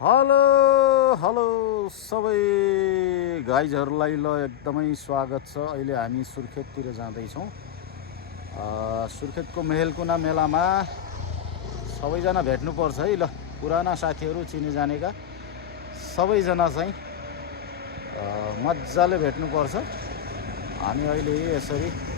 Hello hello सबै गाइजहरूलाई ल एकदमै स्वागत छ। अहिले हामी सुर्खेततिर जाँदैछौँ। सुर्खेतको मेहेलकुना मेलामा सबैजना भेट्नुपर्छ है। ल पुराना साथीहरू चिने जानेका सबैजना चाहिँ मजाले भेट्नुपर्छ। हामी अहिले यसरी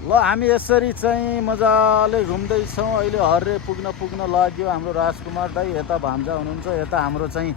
हामी यसरी चाहिँ मजाले घुम्दैछौँ। अहिले हर्रे पुग्न लाग्यो। हाम्रो राजकुमार दाई यता भान्जा हुनुहुन्छ, यता हाम्रो चाहिँ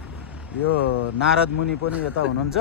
यो नारद मुनि पनि यता हुनुहुन्छ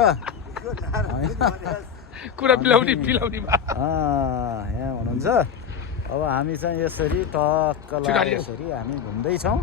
कुरा पिलाउने यहाँ हुनुहुन्छ। अब हामी चाहिँ यसरी टक्क लागेर यसरी हामी घुम्दैछौँ।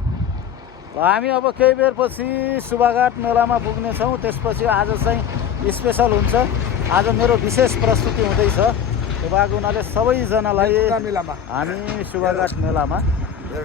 हामी अब केही बेरपछि सुबाघाट मेलामा पुग्नेछौँ। त्यसपछि आज चाहिँ स्पेसल हुन्छ। आज मेरो विशेष प्रस्तुति हुँदैछ। त्यो भएको हुनाले सबैजनालाई हामी सुबाघाट मेलामा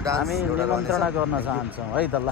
हामी निमन्त्रणा गर्न चाहन्छौँ है त। ल